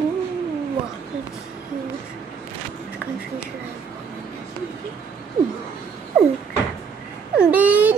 Ooh, it's huge. Which country should I go? Big.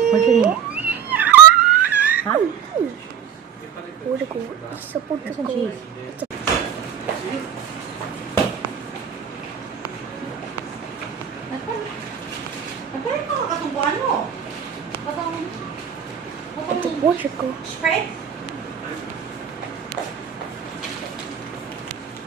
Huh? Portugal. It's a Portugal. cheese? It's a It's a Portugal. Spread?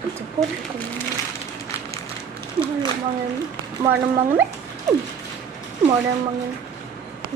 It's a Portugal. Manamangin.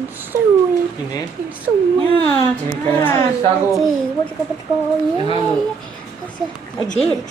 Sweet. Ini? Sweet. Yeah. Ini kayak sago. Portugal. Halo. Yeah. I did.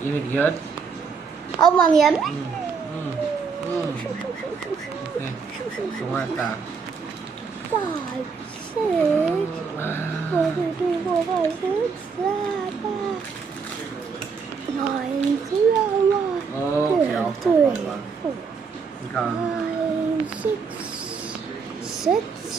Ini dia. Oh, Mang Yến. Semua tak. 5, 6, 1, 2, 3, 4, 5, 6, 7, 9, 10, 11, Oh, 12, 13, Ikaw. 5, 6,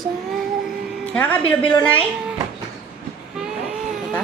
7, Yan ka, bilo-bilo na eh. Ito?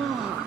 Draw.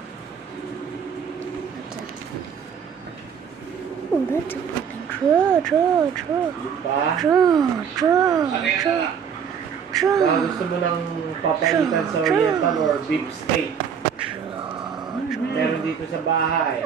Gusto mo ng papalitan sa oriental or beef steak? Meron dito sa bahay.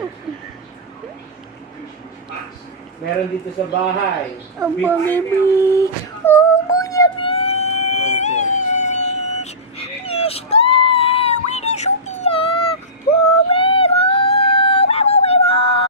Meron dito sa bahay. Baby. Oh,